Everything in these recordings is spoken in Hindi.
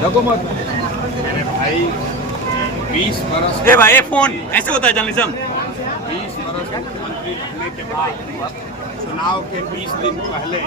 रखो मत। मेरे भाई 20 बरस ए भाई ये फोन ऐसे होता है जर्नलिज्म। 20 बरस मुख्यमंत्री बनने के बाद चुनाव के 20 दिन पहले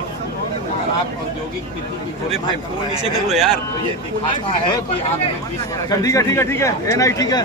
अगर आप औद्योगिक नीति की अरे भाई फोन घोषणा नीचे कर कर लो यार। तो ये दिखाता है कि आपने 20 बरस ठीक है ठीक है ठीक है नहीं ठीक है।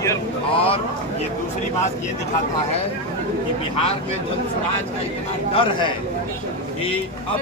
और ये दूसरी बात ये दिखाता है कि बिहार में जन स्वराज का इतना डर है कि अब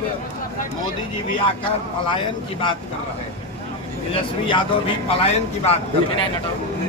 मोदी जी भी आकर पलायन की बात कर रहे हैं, तेजस्वी यादव भी पलायन की बात कर रहे हैं।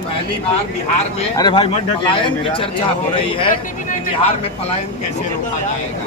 पहली बार बिहार में अरे भाई मत ढकिए पलायन की मेरा। चर्चा हो रही है कि बिहार में पलायन कैसे रोका जाएगा।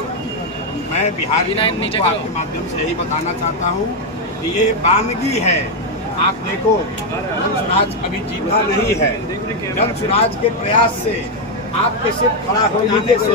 मैं बिहार के लोगों को आपके माध्यम से यही बताना चाहता हूँ कि ये वानगी है। आप देखो जन स्वराज अभी जीता नहीं है। जन स्वराज के प्रयास से आपके सिर्फ खड़ा हो जाने से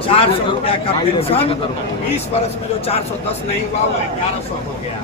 400 रुपया का पेंशन 20 वर्ष में जो 410 नहीं हुआ वो 1100 हो गया।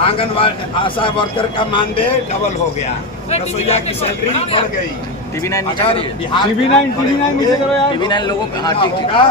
आंगनबाड़ी आशा वर्कर का मानदेय डबल हो गया। रसोईया की सैलरी बढ़ गई। TV9 नीचे अगर करिए। बिहार TV9 नीचे करो यार। TV9 लोगों का हाँ ठीक ठीक। होगा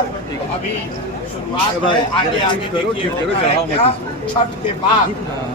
अभी शुरुआत है, आगे आगे देखिए होता है क्या। छठ के बाद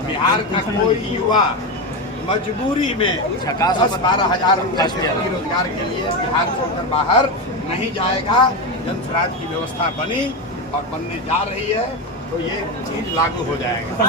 बिहार का कोई युवा मजबूरी में 10-12 हजार रुपये से रोजगार के लिए बिहार छोड़कर बाहर नहीं जाएगा। जन स्वराज की व्यवस्था बनी और बनने जा रही है तो ये चीज लागू हो जाएगा।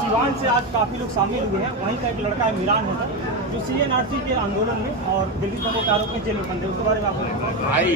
सिवान से आज काफी लोग शामिल हुए हैं। वहीं का एक लड़का है मिरान है जो CNRC के आंदोलन में और दिल्ली दंगों के आरोप में जेल में बंद है। उसके बारे में आप भाई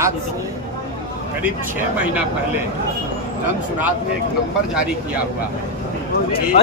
आज से करीब 6 महीना पहले जन स्वराज ने एक नंबर जारी किया हुआ है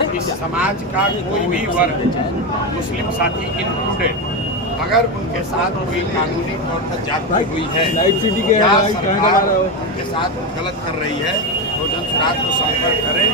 कि इस समाज का कोई भी वर्ग, मुस्लिम साथी इंक्लूडेड, अगर उनके साथ कोई कानूनी तौर पर जाति हुई है या सरकार उनके साथ गलत कर रही है तो जन स्वराज को संपर्क करें।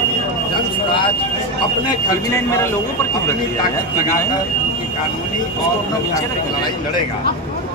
जन स्वराज अपने खर्चे मेरा लोगों पर क्यों अपनी ताकत लगाकर उनकी कानूनी और लोकतांत्रिक लड़ाई लड़ेगा।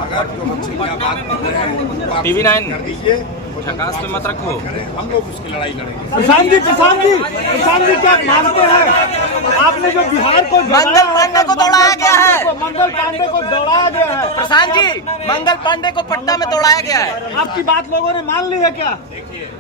अगर जो हमसे क्या बात कर रहे हैं उनको आप TV9 कर दीजिए, झकास पे मत रखो। हम लोग उसकी लड़ाई लड़ेंगे। प्रशांत जी क्या मानते हैं आपने जो बिहार को मंगल पांडे को दौड़ाया गया है। मंगल पांडे को दौड़ाया गया है। प्रशांत जी मंगल पांडे को पट्टा में दौड़ाया गया है। आपकी बात लोगों ने मान ली है क्या? देखिए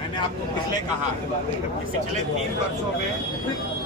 मैंने आपको पहले कहा कि पिछले 3 वर्षों में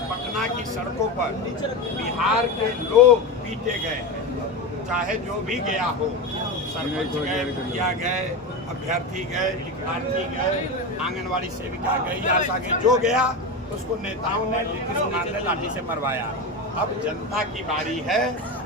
पटना की सड़कों पर बिहार के लोग पीटे गए हैं। चाहे जो भी गया हो, सरपंच गए, मुखिया गए, अभ्यर्थी गए, लिखार्थी गए, आंगनवाड़ी सेविका गई, आशा गई, जो गया उसको नेताओं ने लाठी से मरवाया। अब जनता की बारी है,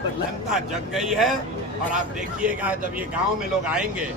जनता जग गई है और आप देखिएगा जब ये गांव में लोग आएंगे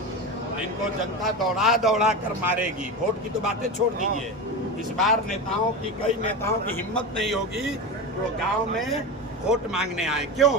इनको जनता दौड़ा दौड़ा कर मारेगी। वोट की तो बातें छोड़ दीजिए, इस बार कई नेताओं की हिम्मत नहीं होगी वो गांव में वोट मांगने आए। क्यों?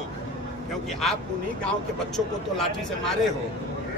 क्योंकि आप उन्हीं गांव के बच्चों को तो लाठी से मारे हो।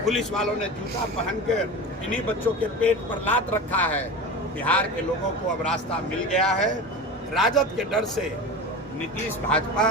पुलिस वालों ने जूता पहनकर इन्हीं बच्चों के पेट पर लात रखा है। बिहार के लोगों को अब रास्ता मिल गया है। राजद के डर से नीतीश भाजपा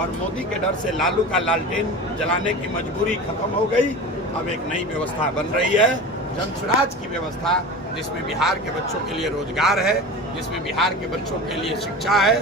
और मोदी के डर से लालू का लालटेन जलाने की मजबूरी खत्म हो गई। अब एक नई व्यवस्था बन रही है, जन स्वराज की व्यवस्था, जिसमें बिहार के बच्चों के लिए रोजगार है, जिसमें बिहार के बच्चों के लिए शिक्षा है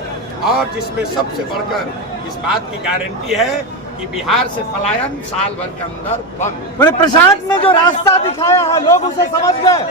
और जिसमें सबसे बढ़कर इस बात की गारंटी है कि बिहार से पलायन साल भर के अंदर बंद। मैंने प्रशांत ने जो रास्ता दिखाया है लोग उसे समझ गए।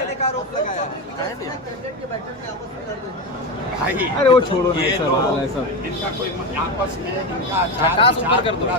भाई अरे वो छोड़ो ना, ये ऐसा लोग, वाला है सब। इनका कोई आपस में इनका पूरा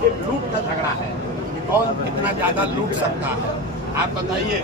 सिर्फ लूट का झगड़ा है कि कौन कितना ज्यादा लूट सकता है। आप बताइए,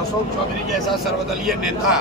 अशोक चौधरी जैसा सर्वदलीय नेता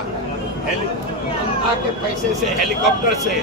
जनता के पैसे से हेलीकॉप्टर से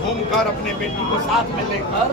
घूमकर अपने बेटी को साथ में लेकर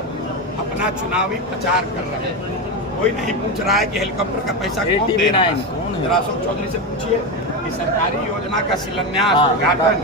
अपना चुनावी प्रचार कर रहे हैं। कोई नहीं पूछ रहा है कि हेलीकॉप्टर का पैसा कौन दे रहा है। जरा अशोक चौधरी से पूछिए कि सरकारी योजना का शिलान्यास उद्घाटन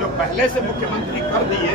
जो पहले से मुख्यमंत्री कर दिए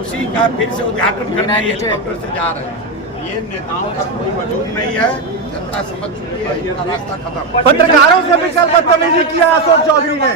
उसी का फिर से उद्घाटन करने हेलीकॉप्टर से जा रहे हैं। ये नेताओं का कोई वजूद नहीं है, जनता समझ चुकी है, इनका रास्ता खत्म। पत्रकारों से भी कल बदतमीजी किया अशोक चौधरी ने।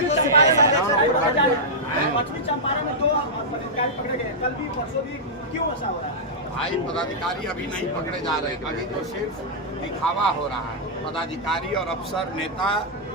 पश्चिमी चंपारण में 2 पदाधिकारी पकड़े गए, कल भी परसों भी, क्यों ऐसा हो रहा है? भाई पदाधिकारी अभी नहीं पकड़े जा रहे हैं, अभी तो सिर्फ दिखावा हो रहा है। पदाधिकारी और अफसर नेता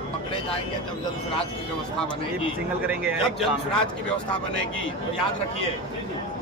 पकड़े जाएंगे जब जन स्वराज की व्यवस्था बनेगी। सिंगल करेंगे जब जन स्वराज की व्यवस्था बनेगी तो याद रखिए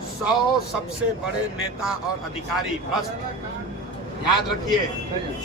100 सबसे बड़े नेता और अधिकारी भ्रष्ट, याद रखिए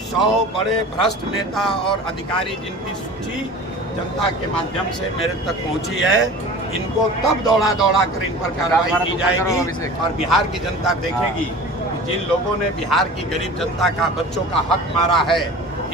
100 बड़े भ्रष्ट नेता और अधिकारी जिनकी सूची जनता के माध्यम से मेरे तक पहुंची है, इनको तब दौड़ा दौड़ा कर इन पर कार्रवाई की जाएगी और बिहार की जनता देखेगी कि जिन लोगों ने बिहार की गरीब जनता का, बच्चों का हक मारा है,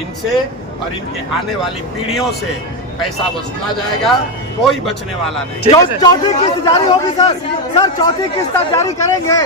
इनसे और इनके आने वाली पीढ़ियों से पैसा वसूला जाएगा, कोई बचने वाला नहीं। चौथी किस्त जारी होगी सर। सर चौथी किस्त जारी करेंगे,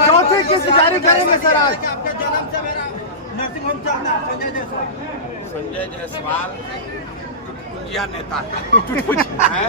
चौथी किस्त जारी करेंगे सर आज। संजय जायसवाल टुटपुंजिया नेता है,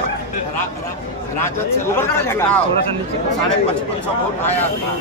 राजद से चुनाव 5500 वोट आया था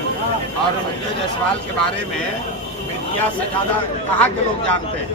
और संजय जायसवाल के बारे में मीडिया से ज्यादा कहाँ के लोग जानते हैं।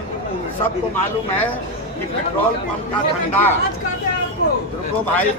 सबको मालूम है कि पेट्रोल पंप का धंधा, रुको भाई,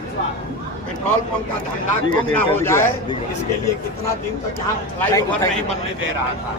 पेट्रोल पंप का धंधा कम ना हो जाए, इसके लिए कितना दिन तक यहाँ फ्लाईओवर नहीं बनने दे रहा था।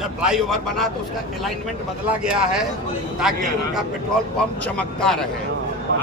जब फ्लाईओवर बना तो उसका अलाइनमेंट बदला गया है ताकि उनका पेट्रोल पंप चमकता रहे।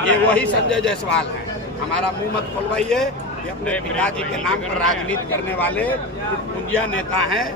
ये वही संजय जायसवाल है। हमारा मुंह मत खोलवाइए, ये अपने पिताजी के नाम पर राजनीति करने वाले टुटपुंजिया नेता हैं,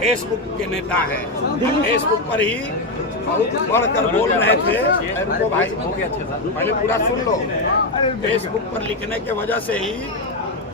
फेसबुक के नेता हैं। फेसबुक पर ही बहुत बढ़कर बोल रहे थे, रुको भाई पहले पूरा सुन लो। फेसबुक पर लिखने के वजह से ही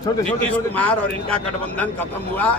नीतीश कुमार और इनका गठबंधन खत्म हुआ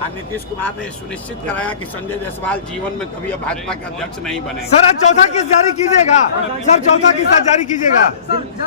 और नीतीश कुमार ने सुनिश्चित कराया कि संजय जायसवाल जीवन में कभी अब भाजपा के अध्यक्ष नहीं बनेंगे। सर आज चौथा किस्त जारी कीजिएगा, सर चौथा किस्त जारी कीजिएगा।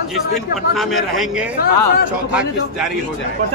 जिस दिन पटना में रहेंगे चौथा किस्त जारी हो जाएगा।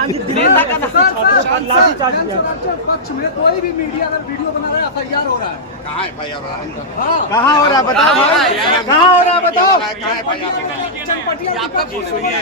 पक्ष में कोई भी मीडिया अगर वीडियो बना रहा है FIR हो रहा है। कहाँ FIR हो रहा है? कहाँ हो रहा है बताओ, कहाँ हो रहा है बताओ। कहाँ FIR हो रहा है? सुनिए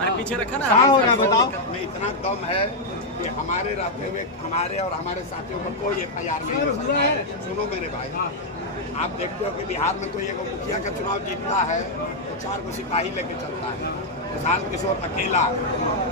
अरे पीछे रखा ना, कहाँ हो रहा है बताओ। में इतना दम है कि हमारे रहते हुए हमारे और हमारे साथियों पर कोई FIR नहीं है। सुनो मेरे भाई, आप देखते हो कि बिहार में तो ये मुखिया का चुनाव जीतता है तो 4 को सिपाही लेके चलता है। प्रशांत किशोर अकेला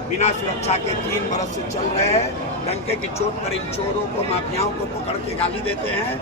बिना सुरक्षा के 3 बरस से चल रहे हैं। डंके की चोट पर इन चोरों को, माफियाओं को पकड़ के गाली देते हैं,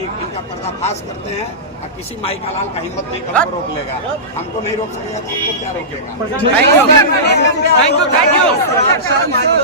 इनका पर्दाफाश करते हैं और किसी माई का लाल का हिम्मत नहीं कर रोक लेगा। हमको नहीं रोक सकेगा तो आपको क्या रोकेगा? Thank you.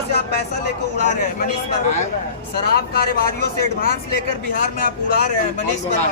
से आप पैसा लेकर उड़ा रहे हैं मनीष वर्मा। शराब कारोबारियों से एडवांस लेकर बिहार में आप उड़ा रहे हैं मनीष वर्मा।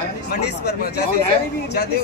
जदयू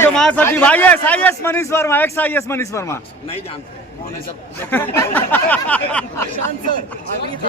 के महासचिव IAS मनीष वर्मा, ex-IAS मनीष वर्मा। नहीं जानते कौन है सब।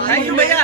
थैंक यू भैया।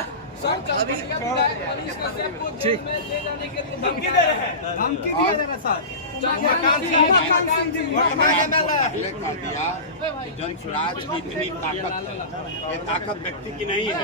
धमकी दिया जा रहा है सर। पहले कह दिया कि जन स्वराज की इतनी ताकत है, ये ताकत व्यक्ति की नहीं है,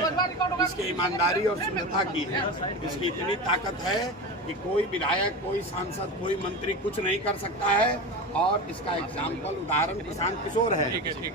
इसकी ईमानदारी और शुद्धता की है। इसकी इतनी ताकत है कि कोई विधायक, कोई सांसद, कोई मंत्री कुछ नहीं कर सकता है और इसका एग्जाम्पल, उदाहरण प्रशांत किशोर है।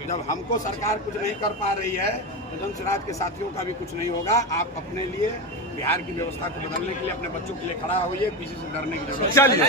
जब हमको सरकार कुछ नहीं कर पा रही है तो जन स्वराज के साथियों का भी कुछ नहीं होगा। आप अपने लिए बिहार की व्यवस्था को बदलने के लिए, अपने बच्चों के लिए खड़ा होइए, किसी से डरने की जरूरत नहीं। चलिए।